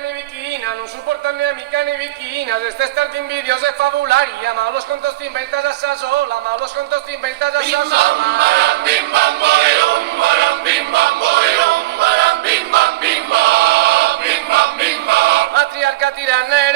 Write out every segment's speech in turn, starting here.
ni viquina, non supportan ni amica ni viquina, desde estar in vídeos de fabularia, ma los contos te inventas a esa sola, ma los contos te inventas a esa sola. Bim bam boerum, baram bim bam boerum, baram bim bam bim bam, bim bam bim bam. Matriarca tiranna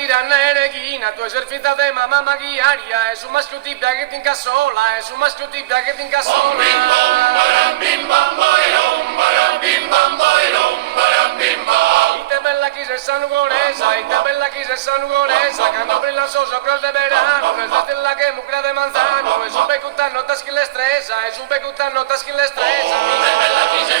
ereghina, tu esercita de mamma maghiaria, es un maschio tipia che ti incassola, es un maschio tipia che ti incassola. Bim bam, baram bim bam boerum, baram bim bam boerum, baram bim bam. Y te bella chi se sanugoresa, y te bella chi se sanugoresa, cuando brilla el sol sopra de verano, es de la que mucra de manzano, es un pecutano tas que le estresa, es un pecutano tas que le estresa. Te bella chi se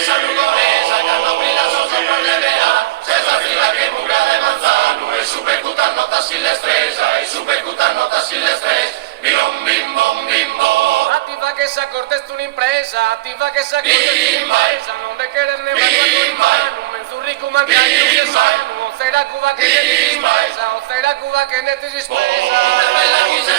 sanugoresa, cando brilla il sole sopra le verà, senza fila che mugra de manzano, e su pecutano tassi le stresa, e su pecutano tassi le stresa, bim bim bom bim bom. Attiva che sa cortes tu un'impresa, attiva che sa cortes tu un'impresa, non de quererne más a tu hermano, menzurrico mancaño que sano, o será Cuba que ne ti dispresa, o será Cuba que ne ti dispresa. Te bella chi se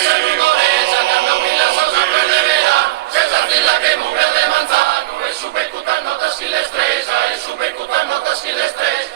sanugoresa, cando brilla il sole sopra le verà, senza fila che mugra de manzano, e su pecutano tassi le stresa, e su pecutano tassi le stresa,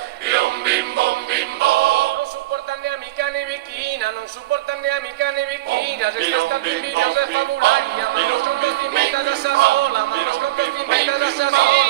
bim bom bim bom. Non supportan ni amica ni viquina, non supportan ni amica ni viquina, desde estar in vídeos de fabularia, ma los contos te inventas a esa sola, ma los contos te inventas a esa sola.